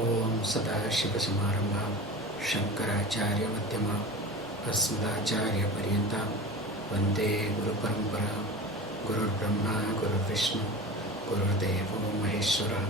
ओम सदाशिवसमारंभां शंकराचार्यमध्यमाम् अस्मदाचार्यपर्यन्तां वन्दे गुरुपरम्परां। गुरुर्ब्रह्मा गुरुर्विष्णु गुरुर्देवो महेश्वरः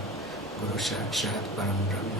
गुरुसाक्षात् परं ब्रह्म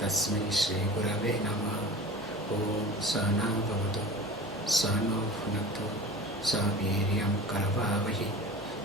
तस्मै श्रीगुरवे नमः। ओम सहना भवतु सहनौ भुनक्तु सह वीर्यं करवावहै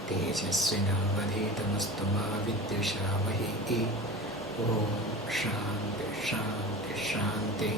तेजस्विनावधीतमस्तु मा विद्विषावहै। ओम शांति शांति शांति।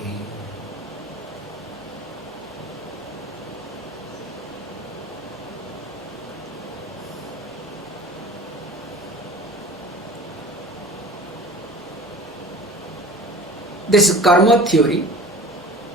This karma theory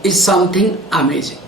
is something amazing.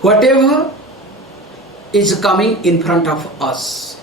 Whatever is coming in front of us,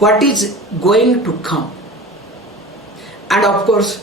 what is going to come, and of course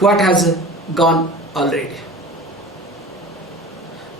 what has gone already,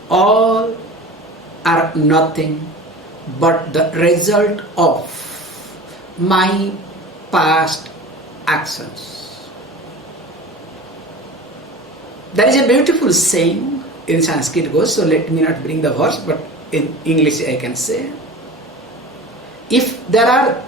all are nothing but the result of my past actions. There is a beautiful saying in Sanskrit goes, so let me not bring the verse, but in English I can say, if there are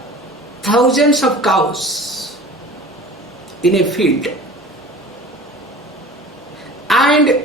thousands of cows in a field and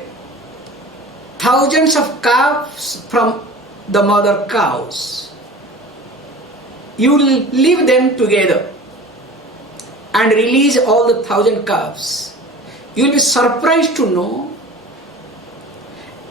thousands of calves from the mother cows, you will leave them together and release all the 1,000 calves. You will be surprised to know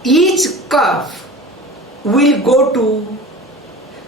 each calf will go to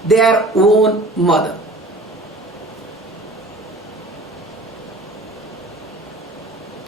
their own mother.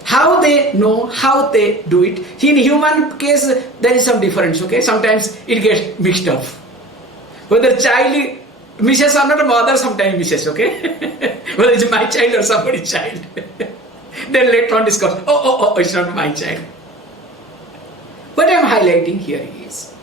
How they know, how they do it. In human case, there is some difference, okay? Sometimes it gets mixed up. Whether child misses or not, mother sometimes misses, okay? Whether it's my child or somebody's child. Then later on discuss, oh, it's not my child. What I am highlighting here is,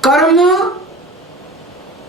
karma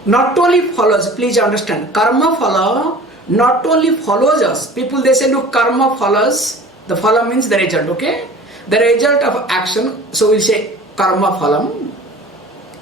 not only follows, please understand, karma follow not only follows us. People, they say, look, karma follows, the follow means the result, okay? The result of action, so we'll say karma phalam.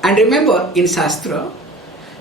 And remember, in Shastra,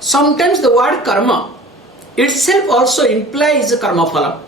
sometimes the word karma itself also implies karma phalam.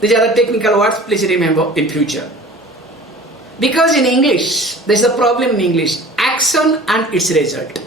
These are the technical words, please remember in future. Because in English, there is a problem in English, action and its result.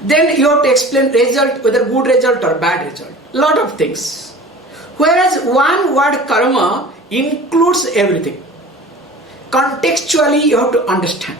Then you have to explain result, whether good result or bad result. Lot of things. Whereas one word karma includes everything. Contextually you have to understand.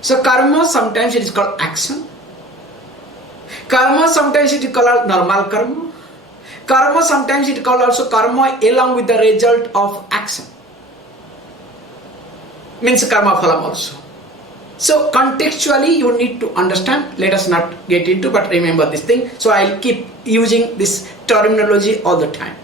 So karma, sometimes it is called action. Karma, sometimes it is called normal karma. Karma, sometimes it is called also karma along with the result of action. Means karma phalam also. So contextually you need to understand. Let us not get into, but remember this thing. So I'll keep using this terminology all the time.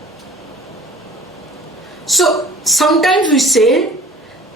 So sometimes we say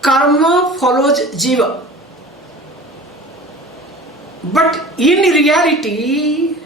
karma follows jiva. But in reality,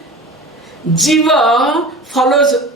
jiva follows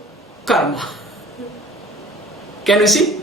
karma. Can you see?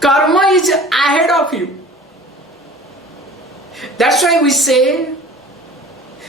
Karma is ahead of you. That's why we say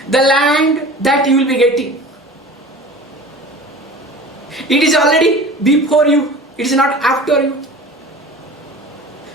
the land that you will be getting, it is already before you, it is not after you.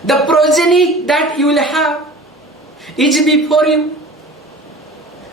The progeny that you will have is before you.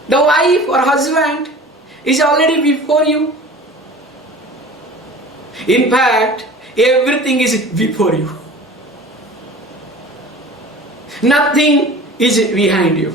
The wife or husband is already before you. In fact, everything is before you. Nothing is behind you.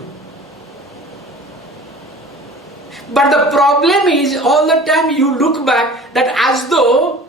But the problem is, all the time you look back that as though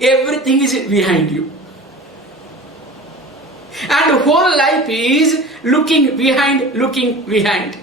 everything is behind you. And whole life is looking behind, looking behind.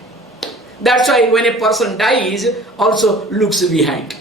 That's why when a person dies, also looks behind.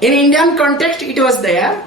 In Indian context, it was there.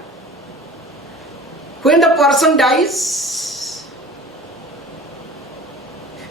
When the person dies,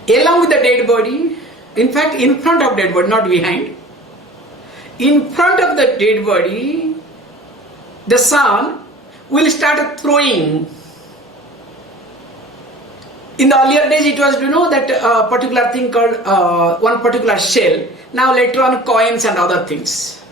along with the dead body, in fact in front of dead body, not behind, in front of the dead body, the sun will start throwing. In the earlier days, it was, that particular thing called one particular shell. Now later on, coins and other things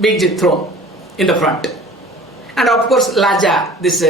being thrown in the front. And of course, laja, this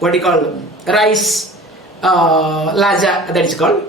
what do you call rice, laja, that is called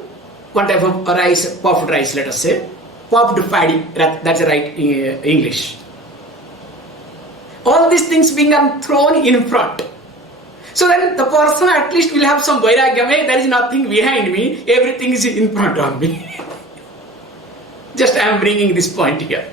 one type of rice, puffed rice, let us say, puffed paddy. That's right English. All these things being thrown in front. So then the person at least will have some vairagya. There is nothing behind me, everything is in front of me. Just I am bringing this point here.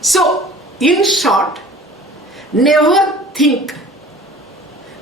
So, in short, never think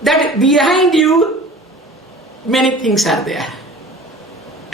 that behind you many things are there.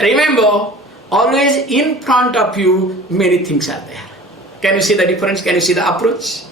Remember, always in front of you many things are there. Can you see the difference? Can you see the approach?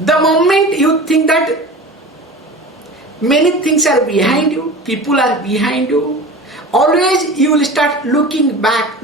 The moment you think that many things are behind you, people are behind you, always you will start looking back.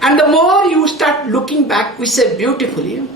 And the more you start looking back, we say beautifully,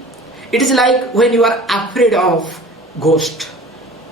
it is like when you are afraid of ghost.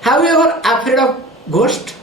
Have you ever afraid of ghost?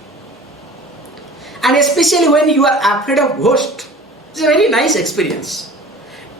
And especially when you are afraid of ghost, it's a very nice experience.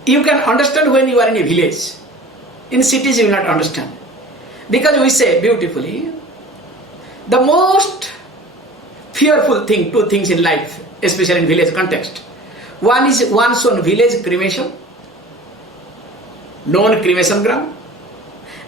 You can understand when you are in a village. In cities you will not understand. Because we say beautifully, the most fearful thing, two things in life, especially in village context. One is one's own village cremation, known cremation ground,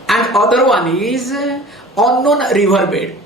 and other one is unknown riverbed.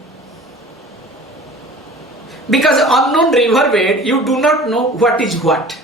Because unknown riverbed, you do not know what is what.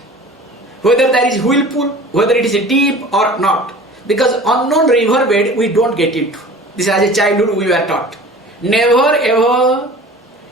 Whether there is whirlpool, whether it is deep or not. Because unknown riverbed we don't get into. This as a childhood we were taught. Never ever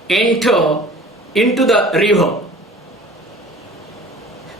enter into the river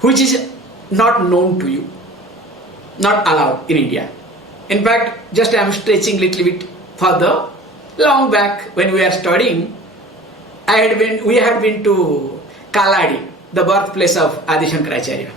which is not known to you. Not allowed in India. In fact, just I am stretching little bit further. Long back when we are studying, we had been to Kaladi, the birthplace of Adi Shankaracharya.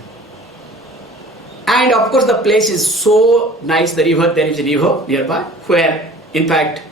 And of course the place is so nice, the river, there is a river nearby, where in fact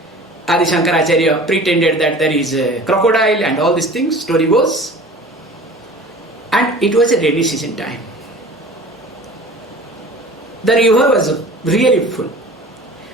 Adi Shankaracharya pretended that there is a crocodile and all these things, story goes. And it was a rainy season time. The river was really full.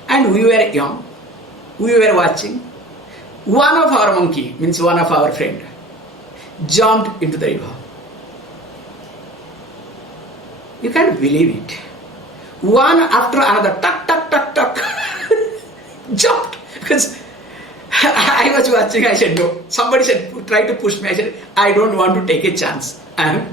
And we were young, we were watching. One of our monkey, means one of our friend, jumped into the river. You can't believe it. One after another, tuck, jumped. Because I was watching, I said no. Somebody said, try to push me. I said, I don't want to take a chance. And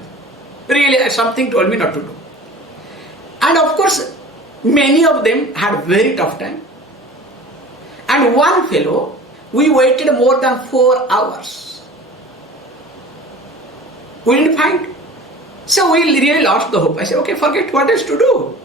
really, something told me not to do. And of course, many of them had very tough time. And one fellow, we waited more than 4 hours. We didn't find. So we really lost the hope. I said, okay, forget what else to do.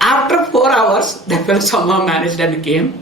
After 4 hours, that fellow somehow managed and came.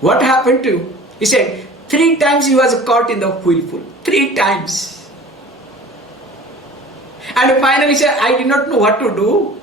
What happened to you? He said, 3 times he was caught in the whirlpool. 3 times. And finally he said, I did not know what to do.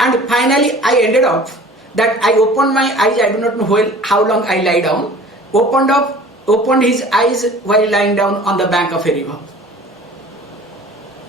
And finally I ended up that I opened my eyes, I do not know how long I lie down. Opened his eyes while lying down on the bank of a river.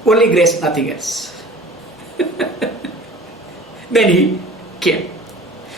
Only grace, nothing else. Then he came.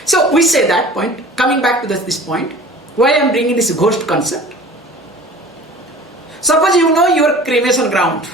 So we say that point, coming back to this point, why I am bringing this ghost concept. Suppose you know your cremation ground.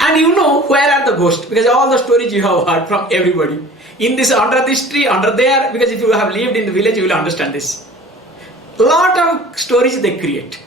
And you know where are the ghosts, because all the stories you have heard from everybody. In this, under this tree, under there, because if you have lived in the village, you will understand this. Lot of stories they create.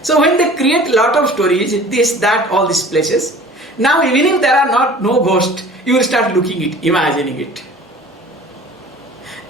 So when they create lot of stories, this, that, all these places, now even if there are no ghosts, you will start looking it, imagining it.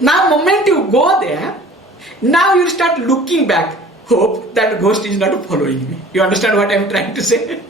Now moment you go there, now you start looking back, hope that ghost is not following me. You understand what I am trying to say?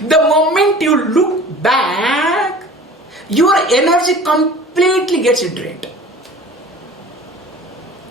The moment you look back, your energy completely gets drained.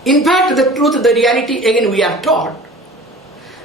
In fact, the truth, the reality, again we are taught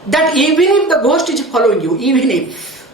that even if the ghost is following you, even if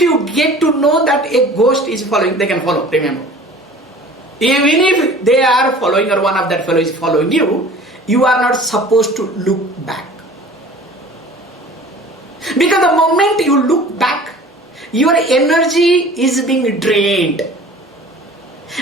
you get to know that a ghost is following, they can follow, remember. Even if they are following or one of that fellow is following you, you are not supposed to look back. Because the moment you look back, your energy is being drained.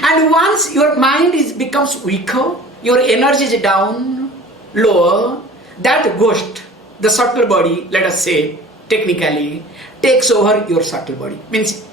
And once your mind becomes weaker, your energy is down, lower, that ghost, the subtle body, let us say, technically, takes over your subtle body. Means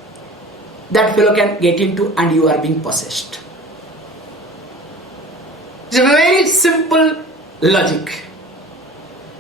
that fellow can get into and you are being possessed. It's a very simple logic.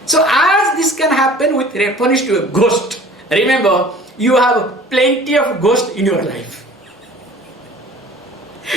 So as this can happen with reference to a ghost, remember, you have plenty of ghosts in your life.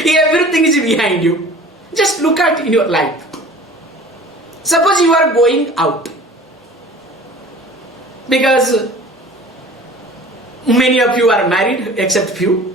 Everything is behind you. Just look at in your life. Suppose you are going out. Because many of you are married, except few.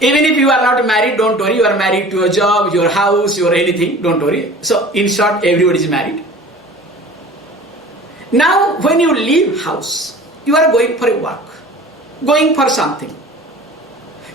Even if you are not married, don't worry. You are married to a job, your house, your anything, don't worry. So in short, everybody is married. Now when you leave house, you are going for a walk, going for something.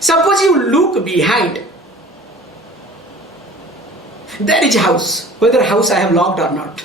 Suppose you look behind. There is a house. Whether house I have locked or not.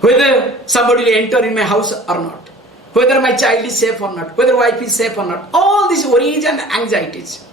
Whether somebody will enter in my house or not. Whether my child is safe or not. Whether wife is safe or not. All these worries and anxieties.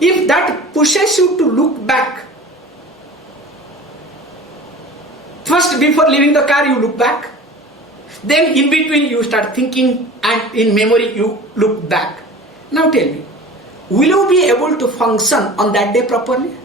If that pushes you to look back. First, before leaving the car, you look back. Then in between you start thinking and in memory you look back. Now tell me, will you be able to function on that day properly?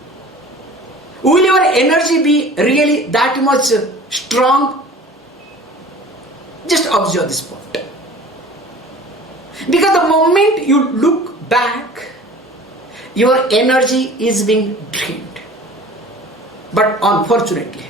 Will your energy be really that much strong? Just observe this point. Because the moment you look back, your energy is being drained. But unfortunately,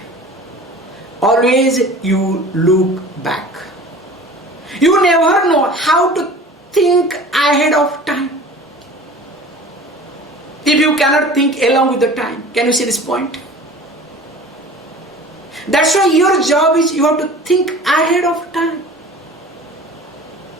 always you look back. You never know how to think ahead of time. If you cannot think along with the time, can you see this point? That's why your job is you have to think ahead of time.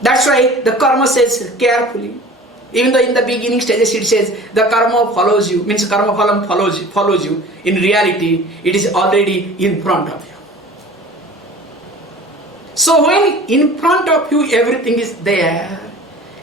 That's why the karma says carefully. Even though in the beginning stages it says the karma follows you, means karma follows you. In reality, it is already in front of you. So when in front of you everything is there,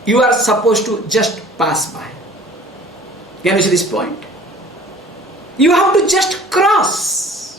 you are supposed to just pass by. Can you see this point? You have to just cross.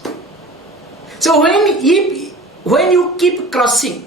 So when you keep crossing,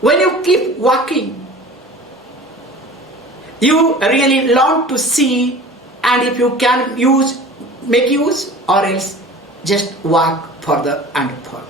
when you keep walking, you really learn to see, and if you can make use, or else just walk further and further.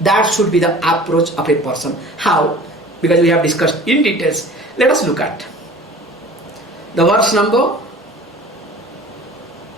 That should be the approach of a person. How? Because we have discussed in details. Let us look at the verse number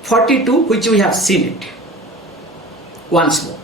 42, which we have seen it. Once more.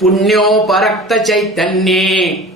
Punyoparakta chaitanye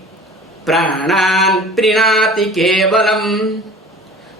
pranan prinati kevalam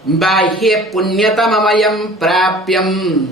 bahye punyatamamayam prapyam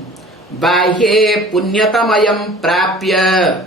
bahye punyatamayam prapya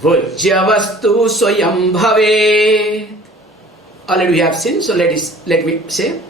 vujyavastu swayam bhavet. Already we have seen, so let me say.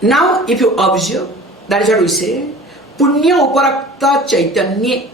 Now if you observe, that is what we say, punya uparakta chaitanya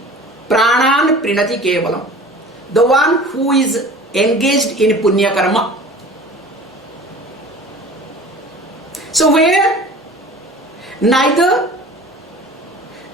pranan prinati kevalam. The one who is engaged in punya karma. So where neither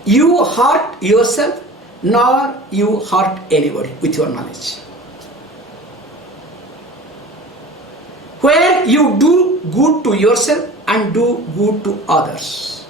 you hurt yourself nor you hurt anybody with your knowledge. Where you do good to yourself and do good to others.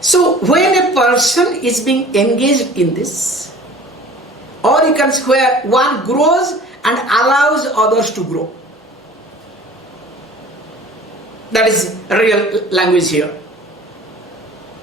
So when a person is being engaged in this, or you can say where one grows and allows others to grow. That is real language here.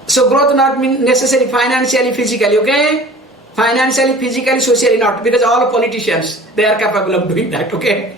So growth not mean necessarily financially, physically, okay? Financially, physically, socially not, because all politicians, they are capable of doing that, okay?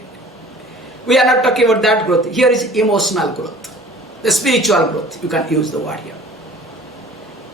We are not talking about that growth. Here is emotional growth. the spiritual growth, you can use the word here.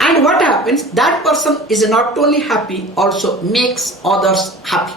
And what happens, that person is not only happy, also makes others happy.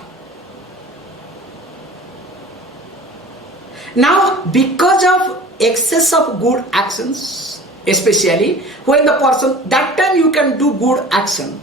Now, because of excess of good actions, especially when the person, that time you can do good action,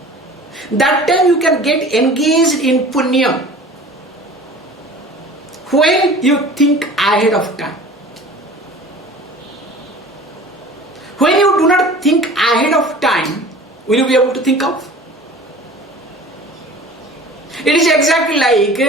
that time you can get engaged in punya, when you think ahead of time. When you do not think ahead of time, will you be able to think of? It is exactly like,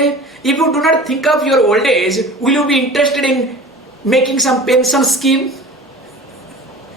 if you do not think of your old age, will you be interested in making some pension scheme?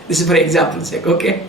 This is for example's sake, okay?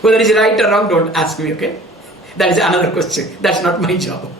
Whether it is right or wrong, don't ask me, okay? That is another question. That's not my job.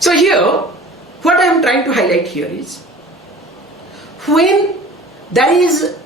So here, what I am trying to highlight here is, when there is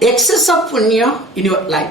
excess of punya in your life,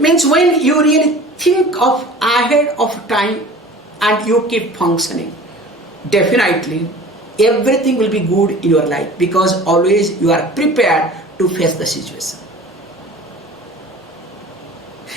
means when you really think of ahead of time and you keep functioning, definitely everything will be good in your life, because always you are prepared to face the situation.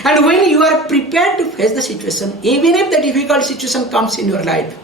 And when you are prepared to face the situation, even if the difficult situation comes in your life,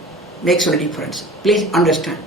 makes no difference. Please understand,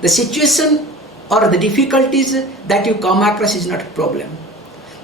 the situation or the difficulties that you come across is not a problem.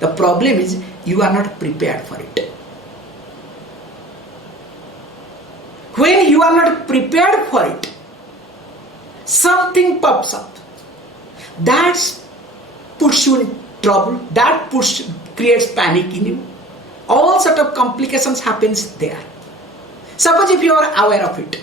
The problem is you are not prepared for it. When you are not prepared for it, something pops up. That puts you in trouble. That creates panic in you. All sort of complications happens there. Suppose if you are aware of it.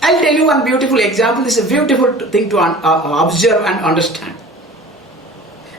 I'll tell you one beautiful example. This is a beautiful thing to observe and understand.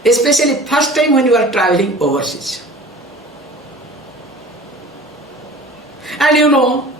Especially first time when you are traveling overseas. And you know,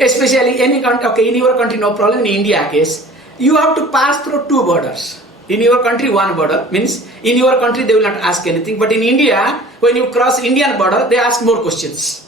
especially any country, okay, in your country no problem, in India case, you have to pass through two borders. In your country one border, means in your country they will not ask anything, but in India, when you cross Indian border, they ask more questions.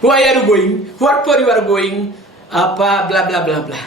Why are you going? What for you are going? Blah blah blah blah.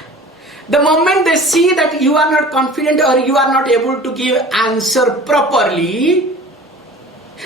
The moment they see that you are not confident or you are not able to give answer properly,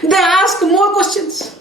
they ask more questions.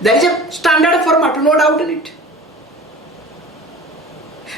There is a standard format, no doubt in it.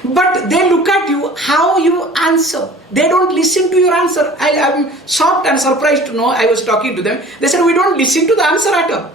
But they look at you, how you answer. They don't listen to your answer. I am shocked and surprised to know, I was talking to them. They said, we don't listen to the answer at all.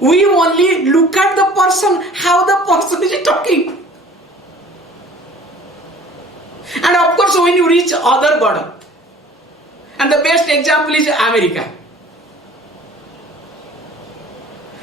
We only look at the person, how the person is talking. And of course, when you reach other border, and the best example is America.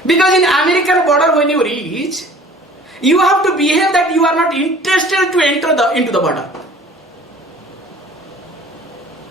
Because in American border, when you reach, you have to behave that you are not interested to enter into the border.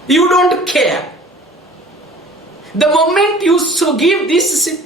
You don't care. The moment you give this,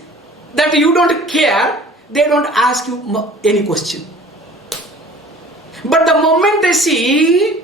that you don't care, they don't ask you any question. But the moment they see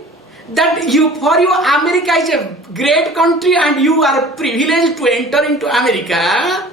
that for you America is a great country and you are privileged to enter into America,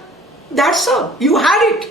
that's all. You had it.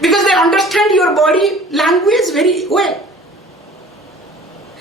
Because they understand your body language very well.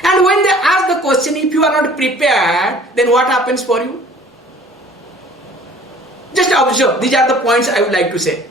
And when they ask the question, if you are not prepared, then what happens for you? Just observe. These are the points I would like to say.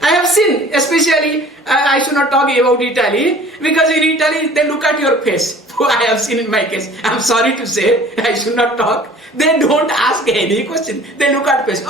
I have seen, especially, I should not talk about Italy, because in Italy they look at your face. I have seen in my case. I am sorry to say, I should not talk. They don't ask any question. They look at face.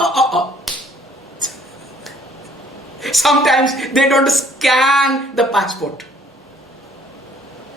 Sometimes they don't scan the passport.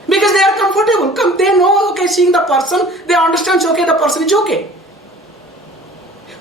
Because they are comfortable. They know, okay, seeing the person, they understand, okay, the person is okay.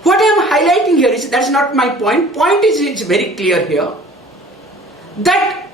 What I am highlighting here is, that's not my point. Point is, it's very clear here. That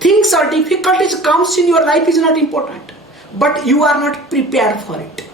things or difficulties comes in your life is not important. But you are not prepared for it.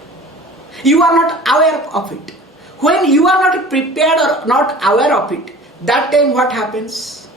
You are not aware of it. When you are not prepared or not aware of it, that time what happens?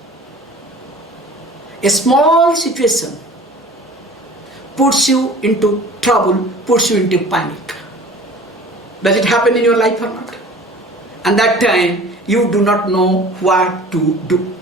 A small situation puts you into trouble, puts you into panic. Does it happen in your life or not? And that time you do not know what to do.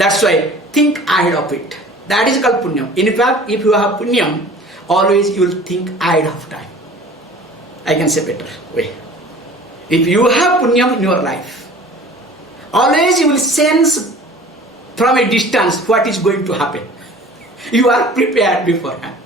That's why think ahead of it. That is called punyam. In fact, if you have punyam, always you will think ahead of time. I can say better way. If you have punyam in your life, always you will sense from a distance what is going to happen. You are prepared beforehand.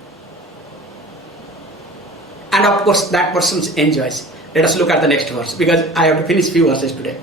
And of course that person enjoys. Let us look at the next verse because I have to finish few verses today.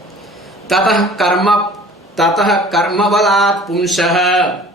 Tatah karma balat punsah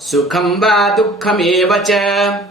sukham va dukkham evacha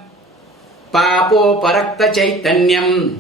papo parakta chaitanyam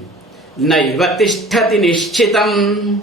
naiva tisthati nishchitam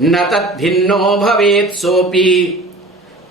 na tad bhinno bhavet sopi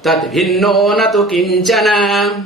tad bhinno na tu kinchana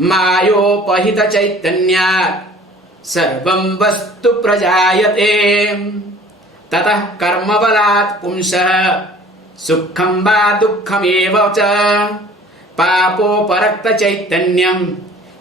mayo pahita chaitanya sarvam vastu prajayate tatah karma balat punsah sukham va dukkham evacha papo parakta chaitanyam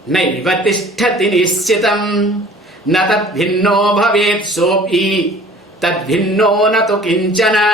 naiva tisthati nishchitam na tad bhinno bhavet sopi tad bhinno na tu kinchana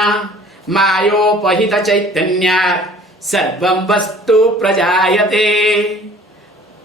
mayo pahita chaitanya sarvam vastu prajayate.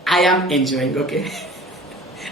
I am enjoying, okay?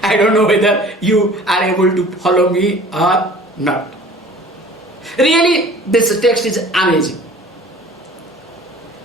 I don't know whether you are able to follow me or not. Really, this text is amazing.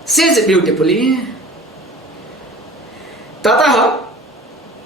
Says beautifully, Tatah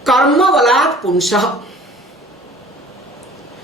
karma valat punsah.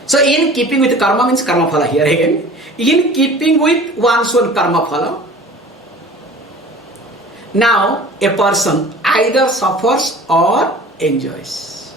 So in keeping with karma means karma phala here again. In keeping with one's own karma phala, now a person either suffers or enjoys.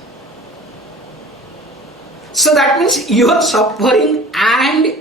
So that means your suffering and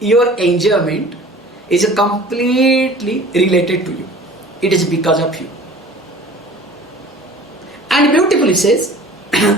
your enjoyment is completely related to you. It is because of you. And beautifully says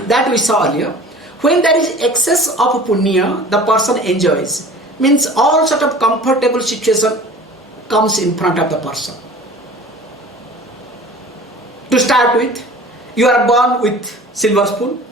that we saw earlier, when there is excess of punya, the person enjoys. Means all sort of comfortable situation comes in front of the person. To start with, you are born with silver spoon.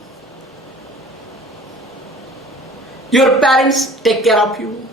Your parents take care of you.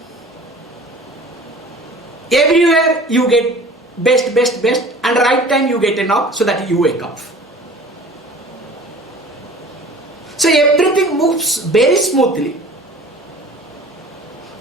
Everywhere you get best, and right time you get enough so that you wake up. So everything moves very smoothly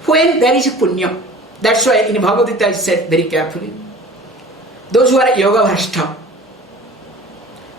when there is punya. That's why in Bhagavad Gita I said very carefully, those who are yoga bhrashta,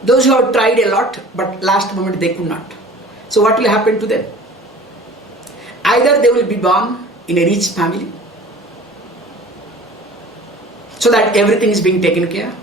those who have tried a lot but last moment they could not. So what will happen to them? Either they will be born in a rich family so that everything is being taken care,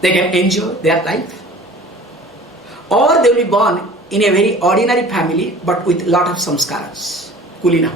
they can enjoy their life, or they will be born in a very ordinary family but with lot of samskaras, kulina,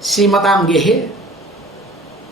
Srimatam Gehe,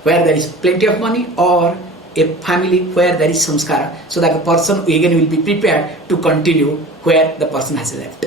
where there is plenty of money, or a family where there is samskara, so that the person again will be prepared to continue where the person has left.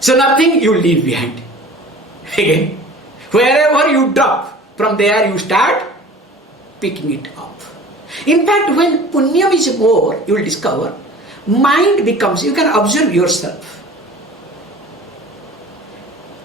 So nothing you leave behind. Again, wherever you drop, from there you start picking it up. In fact, when punyam is more, you will discover, mind becomes, you can observe yourself.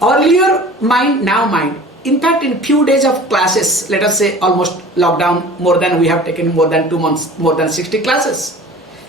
Earlier mind, now mind. In fact, in few days of classes, let us say almost lockdown, we have taken more than 2 months, more than 60 classes.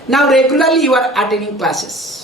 Now regularly you are attending classes.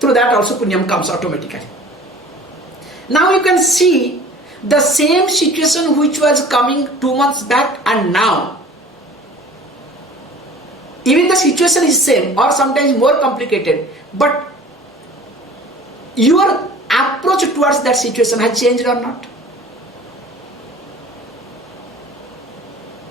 Through that also punyam comes automatically. Now you can see the same situation which was coming 2 months back and now. Even the situation is same or sometimes more complicated, but your approach towards that situation has changed or not?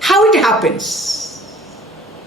How it happens?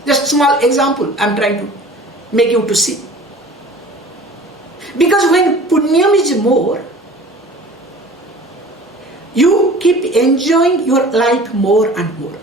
Just small example I am trying to make you to see. Because when punyam is more, you keep enjoying your life more and more.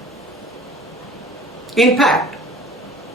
In fact,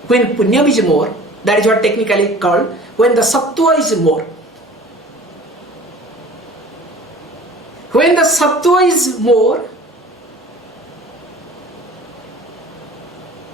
when punyam is more, that is what technically called, when the sattva is more. When the sattva is more,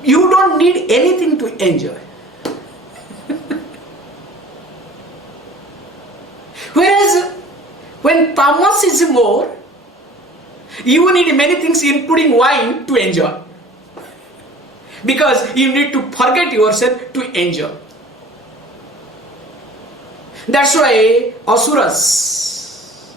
you don't need anything to enjoy. Whereas when tamas is more, You need many things including wine to enjoy. Because you need to forget yourself to enjoy. That's why Asuras,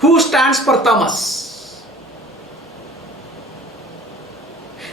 who stands for tamas,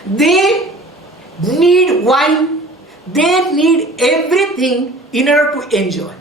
they need wine, they need everything in order to enjoy.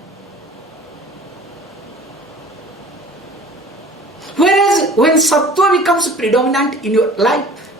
Whereas when sattva becomes predominant in your life,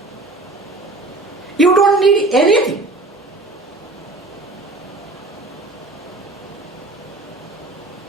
you don't need anything.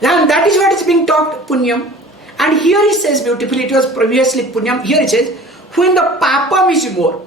And that is what is being taught, punyam. And here he says beautifully, it was previously punyam, here he says, when the papam is more,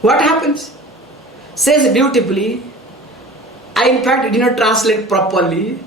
what happens? Says beautifully, I in fact did not translate properly.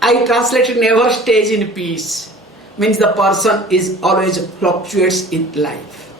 I translated never stays in peace. Means the person is always fluctuates in life.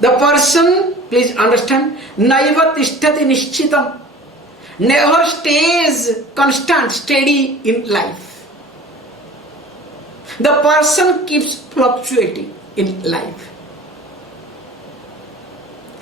The person, please understand, naiva tishtati nishchitam, never stays constant, steady in life. The person keeps fluctuating in life.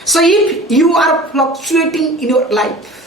So if you are fluctuating in your life,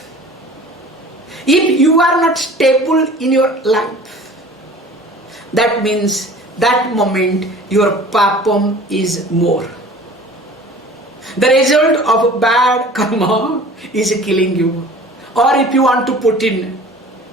if you are not stable in your life, that means that moment your papam is more. The result of bad karma is killing you. Or if you want to put in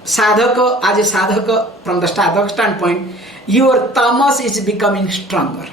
sadhaka, as a sadhaka from the sadhaka standpoint, your tamas is becoming stronger.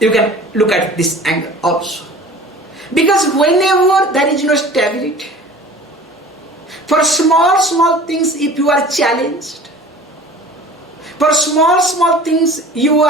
You can look at this angle also. Because whenever there is no stability, for small things if you are challenged, for small things you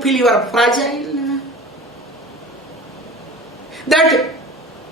feel you are fragile, that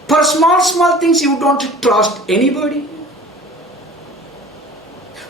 for small things you don't trust anybody.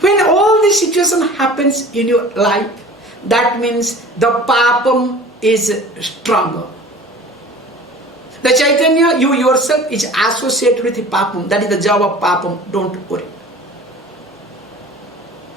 When all this situation happens in your life, that means the papam is stronger. The Chaitanya, you yourself is associated with the papam. That is the job of papam. Don't worry.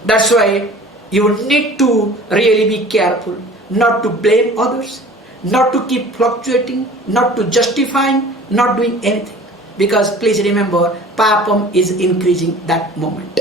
That's why you need to really be careful not to blame others, not to keep fluctuating, not to justifying, not doing anything. Because please remember, papam is increasing that moment.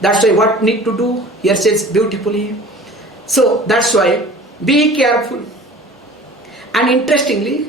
That's why what need to do, here says beautifully. So that's why be careful. And interestingly,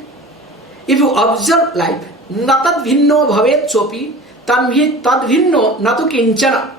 if you observe life, natad bhinno bhavet sopi, tanhi tad bhinno natu kinchana.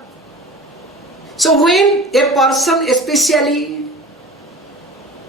So when a person especially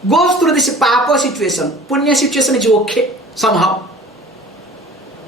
goes through this papa situation, punya situation is okay somehow.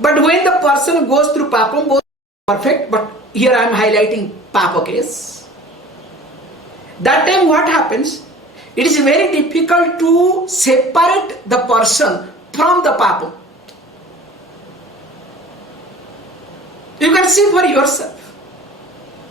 But when the person goes through papam, goes perfect, but here I am highlighting papa case. That time what happens? It is very difficult to separate the person from the papam. You can see for yourself.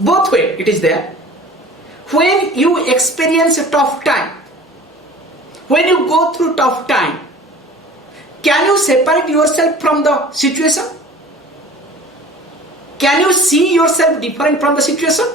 Both way it is there. When you experience a tough time, when you go through tough time, can you separate yourself from the situation? Can you see yourself different from the situation?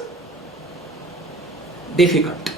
Difficult.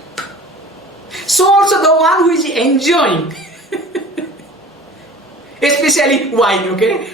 So also the one who is enjoying, especially wine, okay?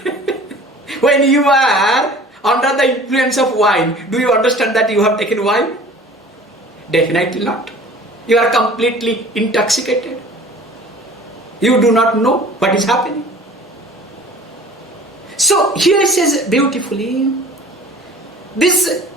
When you are under the influence of wine, do you understand that you have taken wine? Definitely not. You are completely intoxicated. You do not know what is happening. So here it says beautifully, this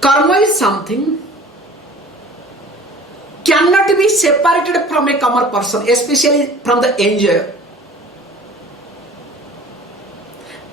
karma is something cannot be separated from a common person, especially from the enjoyer.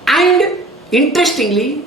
And interestingly,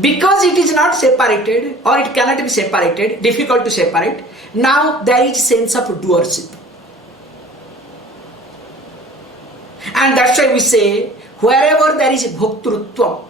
because it is not separated or it cannot be separated, difficult to separate, now there is sense of doership. And that's why we say, wherever there is bhoktrutva,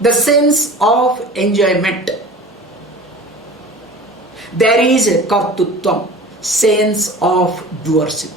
the sense of enjoyment, there is a kartutvam, sense of doership.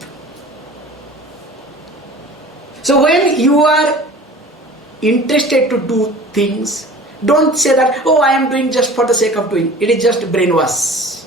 So when you are interested to do things, Don't say that, oh, I am doing just for the sake of doing. It is just brainwash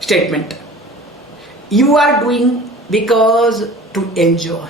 statement. You are doing because to enjoy.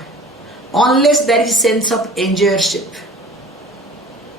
Unless there is sense of enjoyership,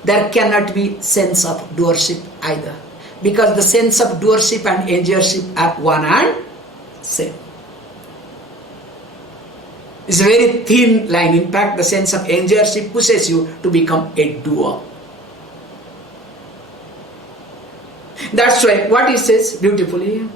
there cannot be sense of doership either. Because the sense of doership and enjoyership are one and same. It's a very thin line. In fact, the sense of enjoyership pushes you to become a doer. That's why what he says beautifully,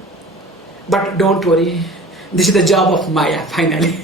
but don't worry, this is the job of Maya finally.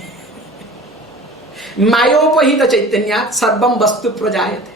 Mayopahita chaitanya sarvam vastu prajayate.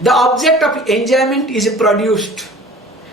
The object of enjoyment is produced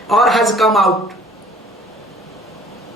or has come out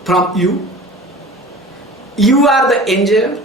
from you. You are the enjoyer,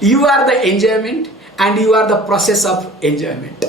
you are the enjoyment, and you are the process of enjoyment.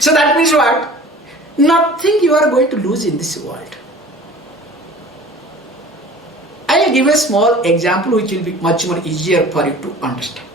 So that means what? Nothing you are going to lose in this world. I will give a small example which will be much more easier for you to understand.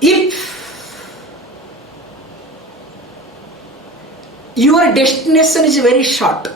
If your destination is very short,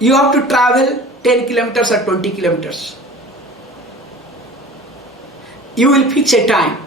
you have to travel 10 kilometers or 20 kilometers. You will fix a time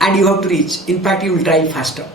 and you have to reach. In fact, you will drive faster.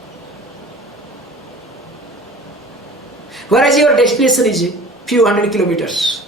Whereas your destination is few hundred kilometers,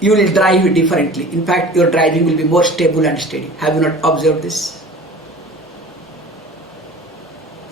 you will drive differently. In fact, your driving will be more stable and steady. Have you not observed this?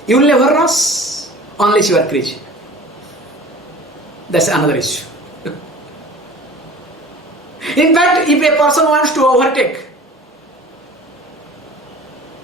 You will never rush unless you are crazy. That's another issue. In fact, if a person wants to overtake,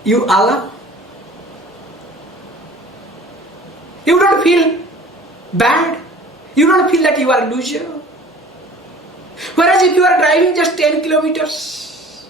you allow. You don't feel bad. You don't feel that you are a loser. Whereas if you are driving just 10 kilometers,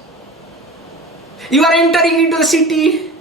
you are entering into the city,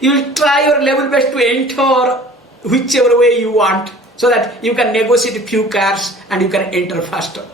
you will try your level best to enter whichever way you want so that you can negotiate a few cars and you can enter faster.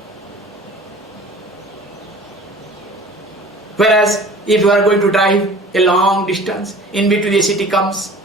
Whereas if you are going to drive a long distance, in between the city comes,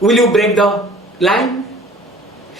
will you break the line?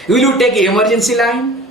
Will you take an emergency line?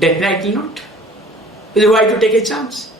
Definitely not. Why to take a chance?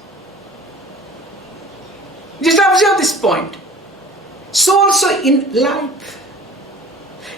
Just observe this point. So also in life,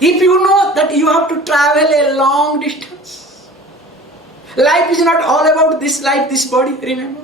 if you know that you have to travel a long distance, life is not all about this life, this body, remember.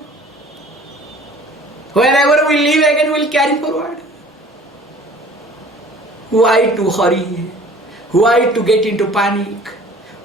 Wherever we live again, we will carry forward. Why to hurry? Why to get into panic?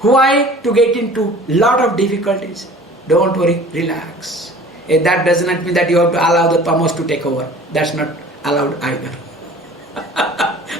Why to get into lot of difficulties? Don't worry, relax. That does not mean that you have to allow the tamas to take over. That's not allowed either.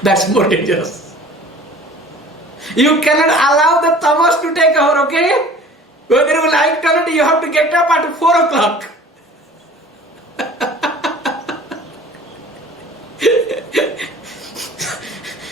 That's more dangerous. You cannot allow the tamas to take over, okay? Whether you like it or not, you have to get up at 4 o'clock.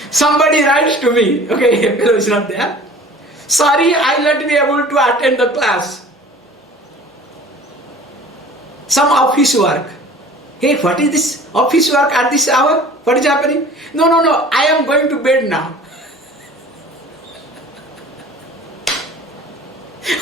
Somebody writes to me, okay, fellow is not there. Sorry, I will not be able to attend the class. Some office work. Hey, what is this office work at this hour? What is happening? No, I am going to bed now.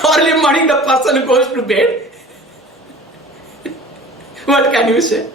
Early morning the person goes to bed. What can you say?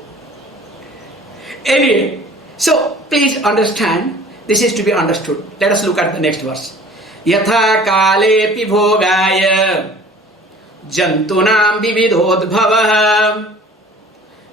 Anyway, so please understand, this is to be understood. Let us look at the next verse. Yatha kale pi bhogaya jantunam vividhodbhavah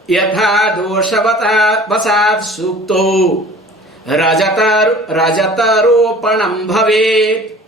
yatha doshavata vasad sukto rajataropanam bhavet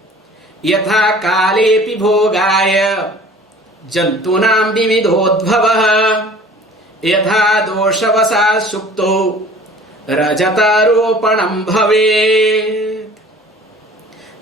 yatha kale pi bhogaya jantunam vividhodbhavah yatha doshavasa sukto rajataropanam bhavet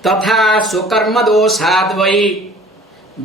तथा स्वकर्म दोषाद् वै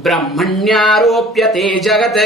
ब्रह्मण्यारोप्यते जगत्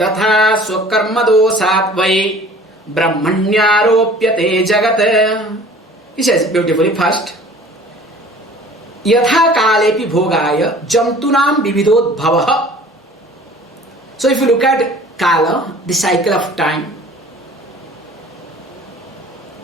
तथा स्वकर्म दोषाद् वै ब्रह्मण्यारोप्यते जगत्. He says beautifully first, यथा कालेपि भोगाय जंतूनां विविधोद्भवः. So if you look at Kala, the cycle of time,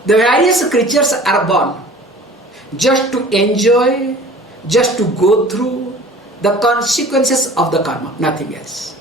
the various creatures are born just to enjoy, just to go through the consequences of the karma, nothing else.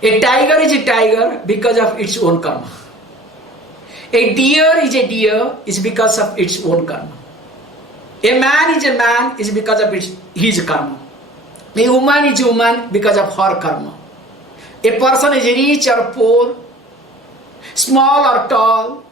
A tiger is a tiger because of its own karma. A deer is a deer is because of its own karma. A man is a man is because of his karma. A woman is a woman because of her karma. A person is rich or poor, small or tall,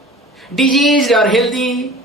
diseased or healthy.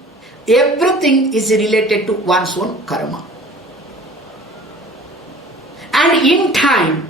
Everything is related to one's own karma. And in time,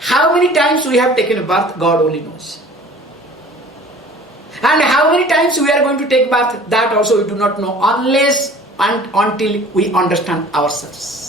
how many times we have taken a birth, God only knows. And how many times we are going to take birth, that also we do not know, unless and until we understand ourselves.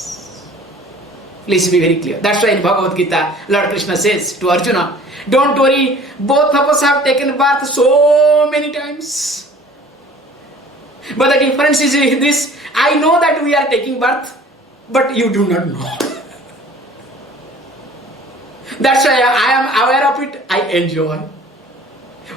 Please be very clear. That's why in Bhagavad Gita, Lord Krishna says to Arjuna, don't worry, both of us have taken birth so many times. But the difference is this, I know that we are taking birth, but you do not know. That's why I am aware of it, I enjoy.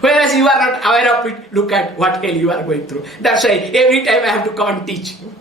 Whereas you are not aware of it, look at what hell you are going through. That's why every time I have to come and teach you.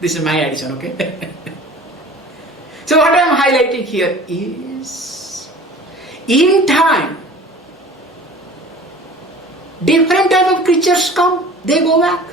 This is my addition, okay? So what I am highlighting here is, in time, different type of creatures come, they go back.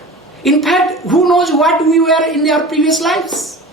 In fact, who knows what we were in our previous lives?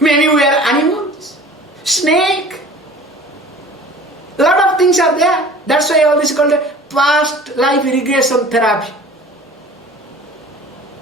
Maybe we are animals, snake. A lot of things are there. That's why all this is called a past life regression therapy.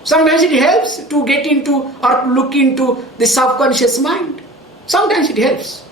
Sometimes it helps to get into or look into the subconscious mind. Sometimes it helps.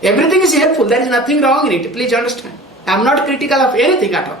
Everything is helpful. There is nothing wrong in it. Please understand. I am not critical of anything at all.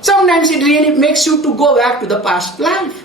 Sometimes it really makes you to go back to the past life.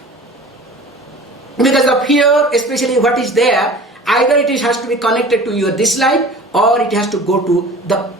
Because the fear, especially what is there, either it has to be connected to your this life or it has to go to the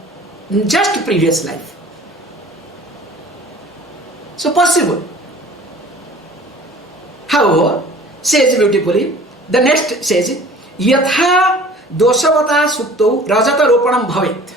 just previous life. So possible. However, says beautifully, the next says, Yatha dosavata sukto rajata ropanam bhavet.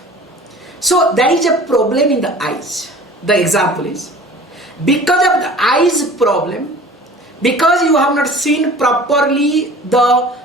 So there is a problem in the eyes. The example is, because of the eyes problem, because you have not seen properly the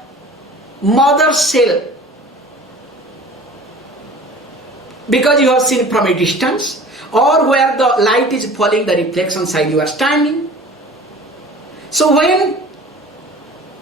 mother cell, because you have seen from a distance, or where the light is falling, the reflection side you are standing. So when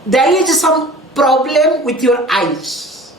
there is some problem with your eyes,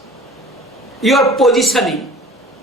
your positioning,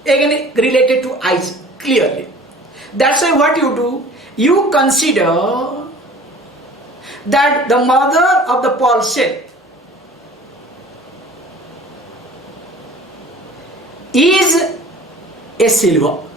again related to eyes clearly. That's why what you do, you consider that the mother of the pearl shell is a silver.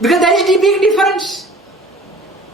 Because there is a big difference.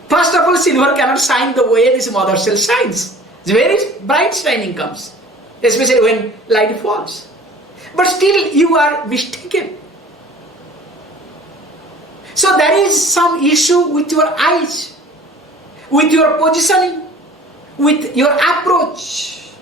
First of all, silver cannot shine the way this mother shell shines. It's very bright shining comes, especially when light falls. But still you are mistaken. So there is some issue with your eyes, with your positioning, with your approach.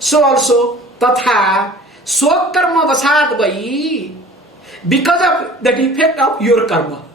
So also, tatha swakarma vasad vai, because of the defect of your karma.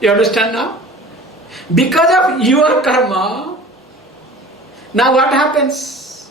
You understand now? Because of your karma, now what happens?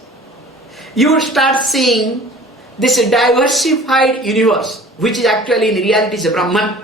You start seeing this diversified universe, which is actually in reality is a Brahman.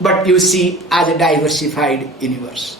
But you see as a diversified universe.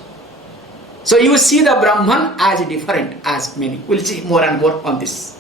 So you see the Brahman as different as many. We'll see more and more on this.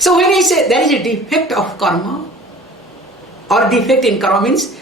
So when I say there is a defect of karma, or defect in karma means,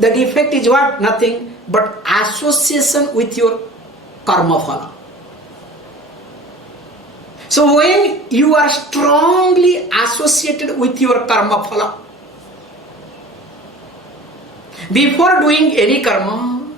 the defect is what? Nothing but association with your karma phala. So when you are strongly associated with your karma phala, before doing any karma,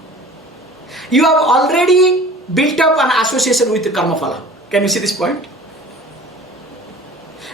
you have already built up an association with the karma phala. Can you see this point?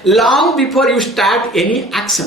Long before you start any action.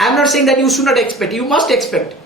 I am not saying that you should not expect, you must expect.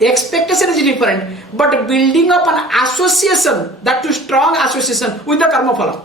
Expectation is different, but building up an association, that too strong association with the karma phala,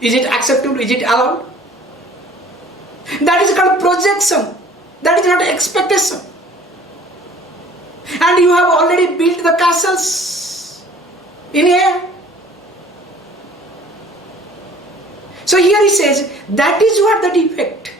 is it acceptable? Is it allowed? That is called projection. That is not expectation. And you have already built the castles in here. So here he says, that is what the defect.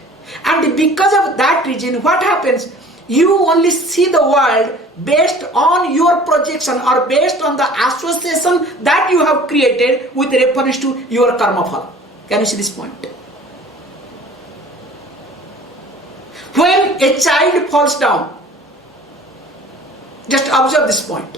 And because of that reason, what happens? You only see the world based on your projection or based on the association that you have created with reference to your karma phala. Can you see this point? When a child falls down, just observe this point.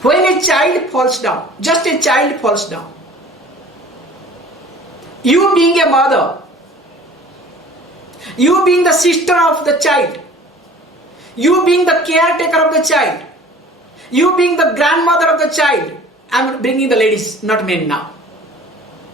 When a child falls down, just a child falls down, you being a mother, you being the sister of the child, you being the caretaker of the child, you being the grandmother of the child, I am bringing the ladies, not men now.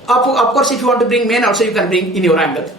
Of course, if you want to bring men also, you can bring in your angle.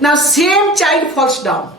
Now, same child falls down.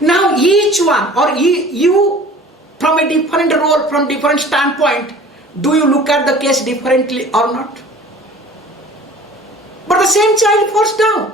Now, each one, or you, from a different role, from different standpoint, do you look at the case differently or not? But the same child falls down.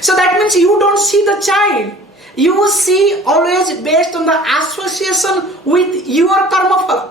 So that means you don't see the child. You see always based on the association with your karma phala,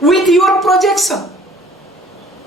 with your projection.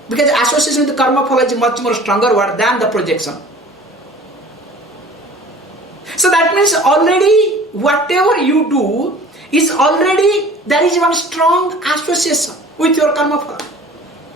Because association with the karma phala is a much more stronger word than the projection. So that means already whatever you do is already, there is one strong association with your karma phala.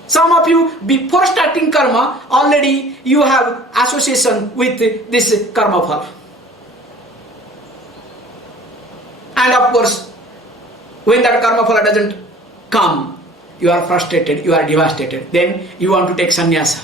Some of you, before starting karma, already you have association with this karma phala. And of course, when that karma phala doesn't come, you are frustrated, you are devastated. Then you want to take sannyasa.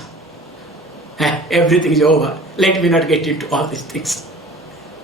Everything is over. Let me not get into all these things.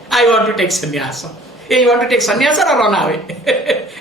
I want to take sannyasa. You want to take sannyasa or run away?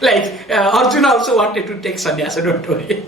Like Arjuna also wanted to take sannyasa, don't worry.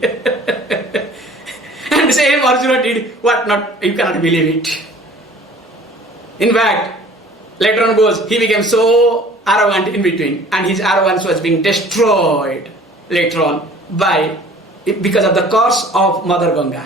And same Arjuna did what not, you cannot believe it. In fact, later on goes, he became so arrogant in between, and his arrogance was being destroyed later on because of the curse of Mother Ganga.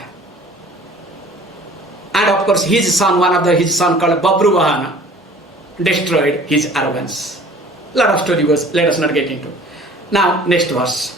And of course his son, his son called Babruvahana, destroyed his arrogance. Lot of story goes, let us not get into. Now next verse.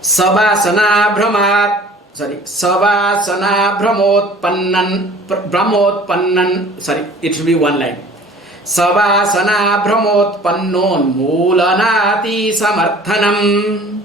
Savasana brahmotpannan, sorry, it should be one line. Savasana brahmotpannon moolanati samarthanam.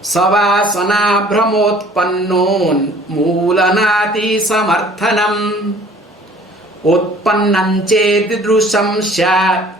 Savasana brahmotpannon moolanati samarthanam. Utpannan chedidrusham syat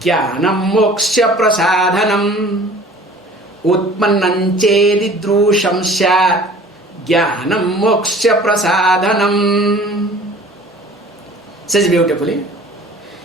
jnanam moksha prasadhanam. Utpannan chedidrusham syat jnanam moksha prasadhanam. Says beautifully.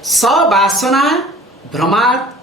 Savasana brahmat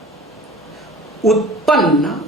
utpanna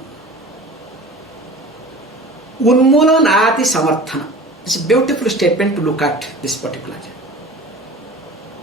unmulanati samarthana. It's a beautiful statement to look at this particular.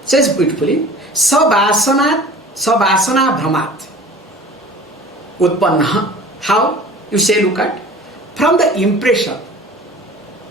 Says beautifully, Savasana brahmat utpanna. How? You say, look at, from the impression.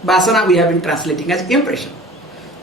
Vasana we have been translating as impression.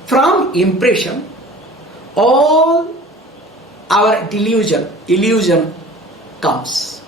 From impression, all our illusion comes.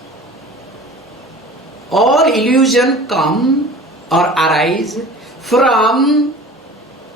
All illusion come or arise from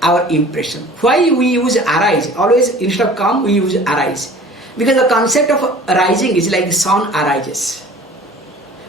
our impression. Why we use arise? Always instead of come we use arise. Because the concept of arising is like the sun arises.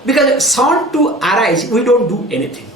Because sun to arise, we don't do anything.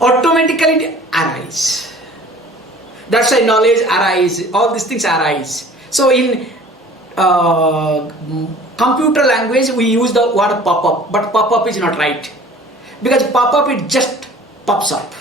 Automatically it arise. That's why knowledge arise, all these things arise. So in computer language we use the word pop-up, but pop-up is not right. Because pop-up it just pops up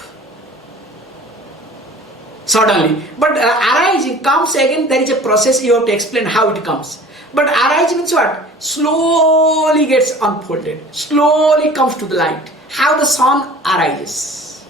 suddenly. But arising comes again, there is a process, you have to explain how it comes. But arise means what? Slowly gets unfolded, slowly comes to the light. How the sun arises.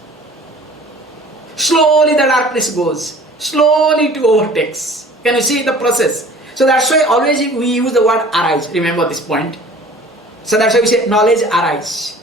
Slowly the darkness goes. Slowly it overtakes. Can you see the process? So that's why always we use the word arise. Remember this point. So that's why we say knowledge arise.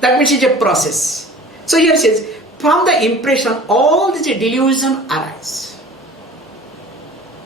That means it's a process. So here it says, from the impression, all these delusion arise.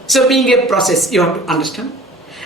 So being a process, you have to understand.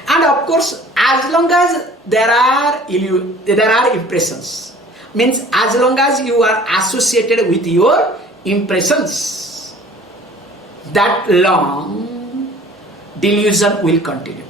And of course, as long as there are impressions, means as long as you are associated with your impressions, that long delusion will continue.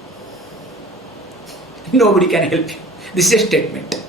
Nobody can help you. This is a statement.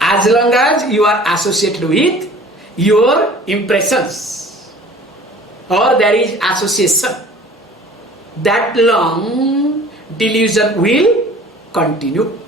As long as you are associated with your impressions, or there is association, that long delusion will continue.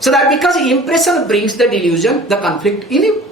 So that because impression brings the delusion, the conflict in you.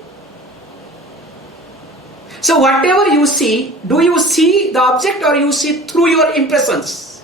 So whatever you see, do you see the object or you see through your impressions?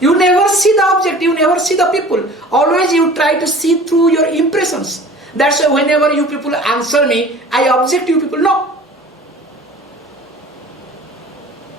You never see the object, you never see the people. Always you try to see through your impressions. That's why whenever you people answer me, I object, you people no.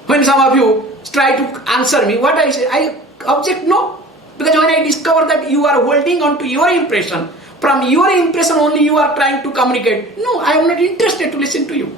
When some of you try to answer me, what I say, I object no. Because when I discover that you are holding on to your impression, from your impression only you are trying to communicate. No, I am not interested to listen to you.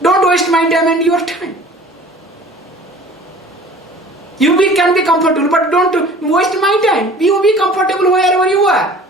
Don't waste my time and your time. You can be comfortable, but don't waste my time. You be comfortable wherever you are.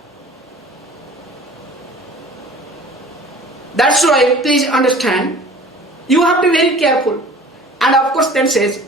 That's why, please understand, you have to be very careful. And of course then says,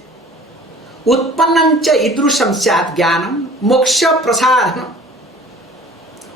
Utpannancha idrusham syat jnanam moksha prasadhanam.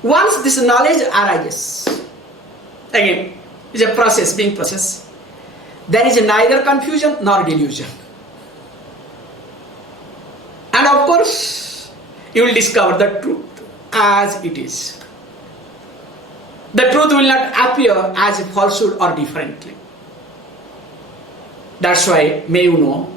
Once this knowledge arises, again, it's a process, being process, there is neither confusion nor delusion. And of course, you will discover the truth as it is. The truth will not appear as a falsehood or differently. That's why, may you know,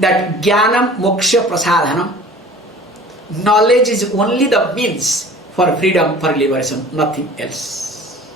that jnanam moksha prasadhanam, knowledge is only the means for freedom, for liberation, nothing else.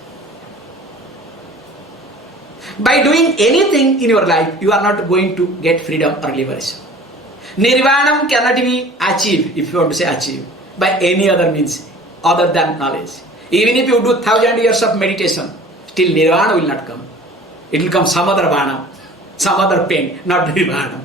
By doing anything in your life, you are not going to get freedom or liberation. Nirvanam cannot be achieved, if you want to say achieve, by any other means other than knowledge. Even if you do 1,000 years of meditation, still nirvana will not come. It will come some other vana, some other pain, not nirvana.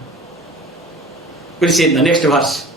We'll see in the next verse.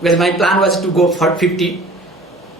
Because my plan was to go for 50,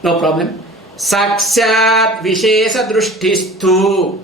no problem. Sakshat Vishesa Drushtistu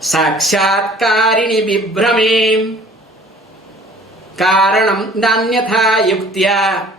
Sakshat Karini Vibramim Karanam Nanyatha Yuktya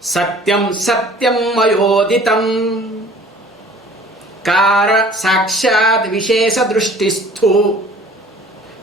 Satyam Satyam Mayoditam Kara Sakshat Vishesa Drushtistu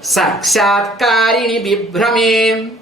Sakshat Karini Vibramim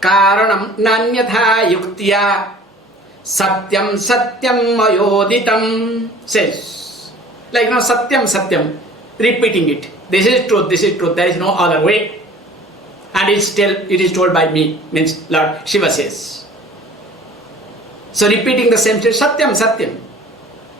Karanam Nanyatha Yuktya Satyam Satyam Mayoditam says, like now Satyam Satyam, repeating it. This is truth, there is no other way. And it is told by me, means Lord Shiva says. So repeating the same thing, Satyam Satyam,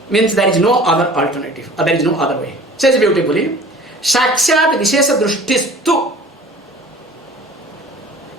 means there is no other alternative, or there is no other way. Says beautifully, Sakshat Vishesa Drushtistu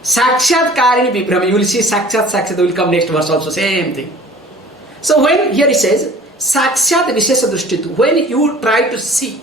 Sakshat Karini Vibhrama. You will see Sakshat will come next verse also, same thing. So when here he says, Sakshat Vishesa Drushtitu, when you try to see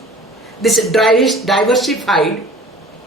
this diversified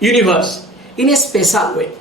universe in a special way,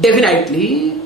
definitely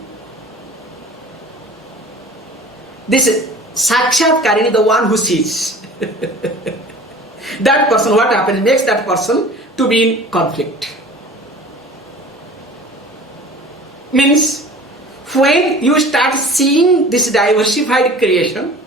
this Sakshat Karini, the one who sees, that person, what happens, makes that person to be in conflict. Means when you start seeing this diversified creation,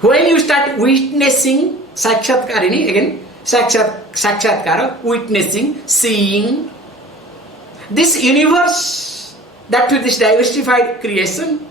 when you start witnessing Sakshatkarini, again Sakshatkara, witnessing, seeing this universe, that with this diversified creation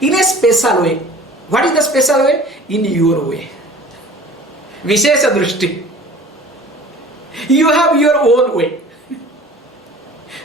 in a special way. What is the special way? In your way. Vishesha Drushti. You have your own way.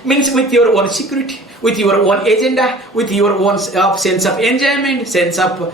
Means with your own security, with your own agenda, with your own sense of enjoyment, sense of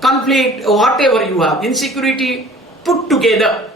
conflict, whatever you have, insecurity, put together.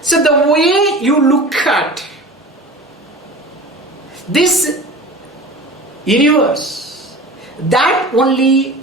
So the way you look at this universe, that only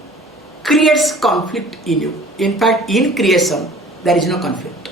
creates conflict in you. In fact, in creation, there is no conflict.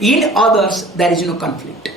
In others, there is no conflict.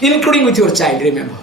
Including with your child, remember.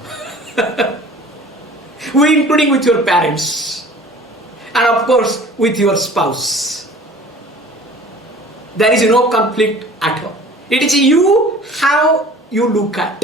Including with your parents. And of course, with your spouse. There is no conflict at all. It is you, how you look at.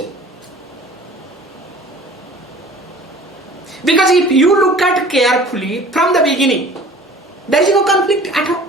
Because if you look at carefully from the beginning, there is no conflict at all.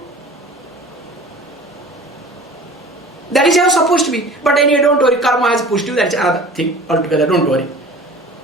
That is how it's supposed to be. But anyway, don't worry, karma has pushed you, that's another thing altogether, don't worry.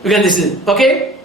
Because this is, okay?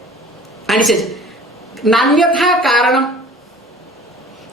And he says, Nanyatha karanam,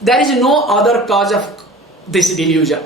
there is no other cause of this delusion.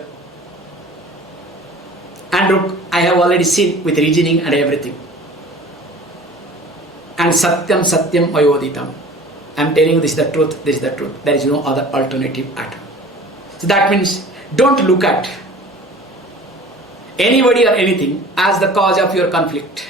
And look, I have already seen with reasoning and everything. And satyam satyam ayoditam. I am telling you this is the truth, this is the truth. There is no other alternative at all. So that means don't look at anybody or anything as the cause of your conflict.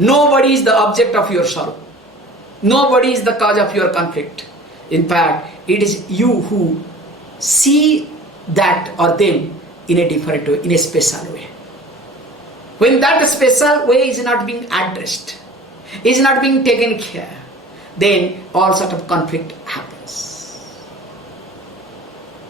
Nobody is the object of your sorrow. Nobody is the cause of your conflict. In fact, it is you who see that or them in a different way, in a special way. When that special way is not being addressed, is not being taken care, then all sort of conflict happens.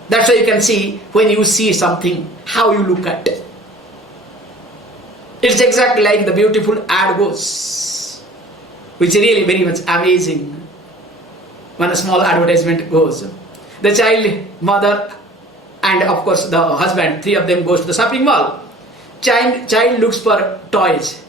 That's why you can see when you see something, how you look at it. It's exactly like the beautiful ad goes, which is really very much amazing. When a small advertisement goes, the child, mother, and of course the husband, three of them goes to the shopping mall. Child looks for toys.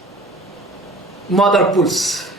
Mother pulls.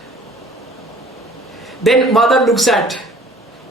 Then mother looks at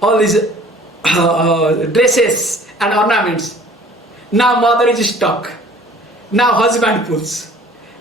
all these dresses and ornaments. Now mother is stuck. Now husband pulls.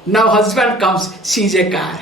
Now husband comes, sees a car.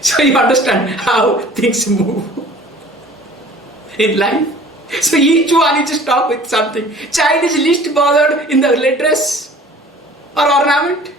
So you understand how things move in life. So each one is stuck with something. Child is least bothered in the dress or ornament,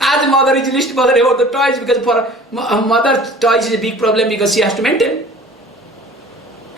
as mother is least bothered about the toys, because for a mother toys is a big problem because she has to maintain.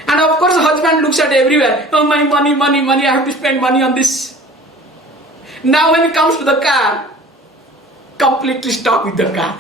And of course husband looks at everywhere. Oh, my money, I have to spend money on this. Now when it comes to the car, completely stuck with the car.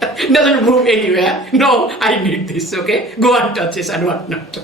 Doesn't move anywhere. No, I need this, okay? Go and touch this and whatnot.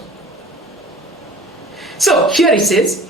So here he says,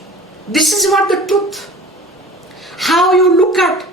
this is what the truth. How you look at.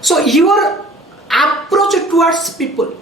So your approach towards people,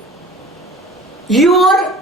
your,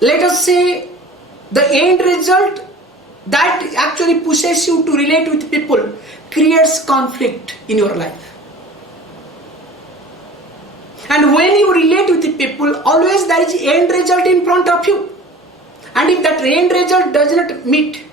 let us say, the end result that actually pushes you to relate with people creates conflict in your life. And when you relate with the people, always there is end result in front of you. And if that end result does not meet,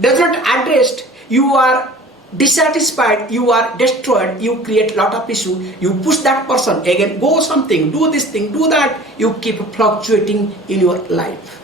does not address, you are dissatisfied, you are destroyed, you create lot of issue, you push that person again, go something, do this thing, do that, you keep fluctuating in your life.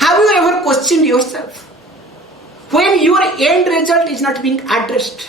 Have you ever questioned yourself? When your end result is not being addressed,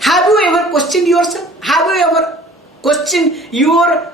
have you ever questioned yourself? Have you ever questioned your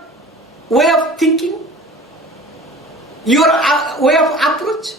way of thinking? Your way of approach?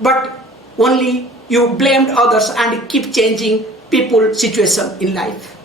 But only you blamed others and keep changing people, situation in life.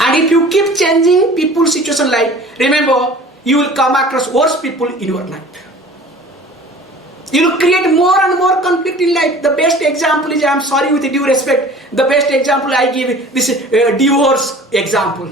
And if you keep changing people, situation in life, remember, you will come across worse people in your life. You will create more and more conflict in life. The best example is, I am sorry with due respect, the best example I give this divorce example.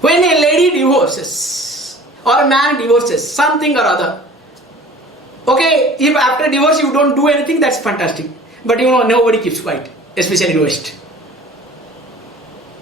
When a lady divorces or a man divorces, something or other, okay, if after divorce you don't do anything, that's fantastic. But you know, nobody keeps quiet, especially in West.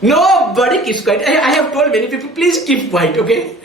Nobody keeps quiet. I have told many people, please keep quiet, okay?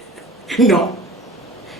No.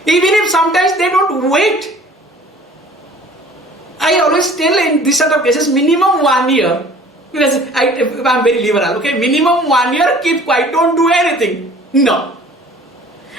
Even if sometimes they don't wait. I always tell in this sort of cases, minimum 1 year. Because I'm very liberal, okay? Minimum 1 year, keep quiet, don't do anything. No.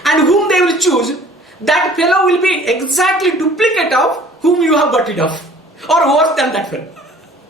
And whom they will choose, that fellow will be exactly duplicate of whom you have got rid of. Or worse than that fellow.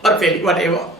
Or fellow, whatever.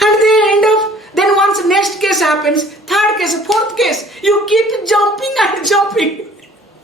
And they end up, then once next case happens, third case, fourth case, you keep jumping and jumping.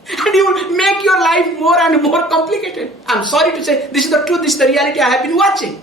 And you will make your life more and more complicated. I'm sorry to say, this is the truth, this is the reality I have been watching.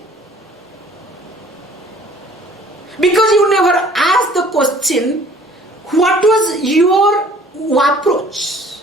Because you never asked the question, what was your approach?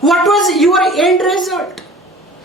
What was your end result?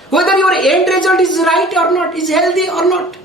Whether your end result is right or not, is healthy or not.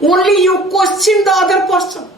Only you question the other person.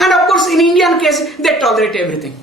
And of course, in Indian case, they tolerate everything.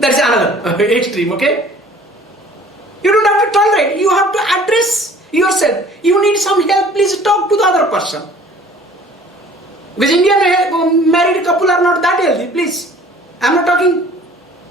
That's another extreme, okay? You don't have to tolerate, you have to address yourself. You need some help, please talk to the other person. Because Indian married couple are not that healthy, please. I'm not talking,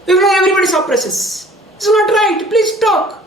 everybody suppresses. It's not right, please talk.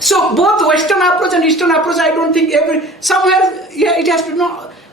So both Western approach and Eastern approach, I don't think somewhere it has to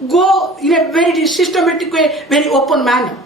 go in a very systematic way, very open manner.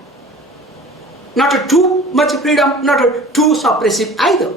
Not too much freedom, not too suppressive either.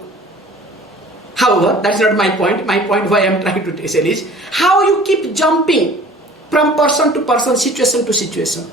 However, that's not my point. My point why I am trying to say is how you keep jumping from person to person, situation to situation.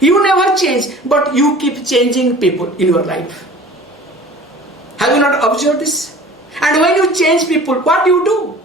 You never change, but you keep changing people in your life. Have you not observed this? And when you change people, what do?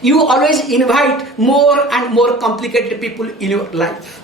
You always invite more and more complicated people in your life.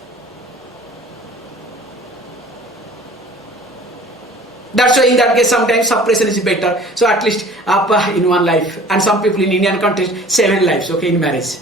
That's why in that case sometimes suppression is better. So at least in one life. And some people in Indian countries, 7 lives, okay, in marriage.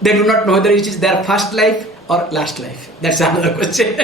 They do not know whether it is their first life or last life. That's another question.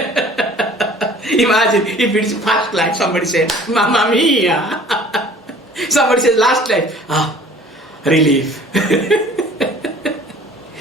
Imagine if it is first life, somebody said, Mamma mia. Somebody says last life. Relief.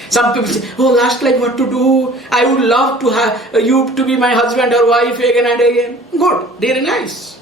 Some people say, oh, last life, what to do? I would love to have you to be my husband or wife again and again. Good, very nice.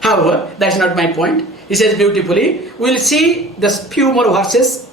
However, that's not my point. He says beautifully, we'll see the few more verses,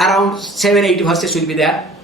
around 7-8 verses will be there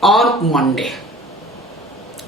on Monday.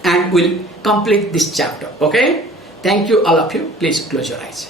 And we'll complete this chapter, okay? Thank you all of you. Please close your eyes.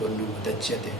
Purnamudachyate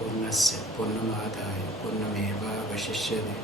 Purnasya Purnamadaya Purnamevavashishyate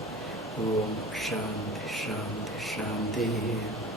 Om Shanti Shanti Shanti.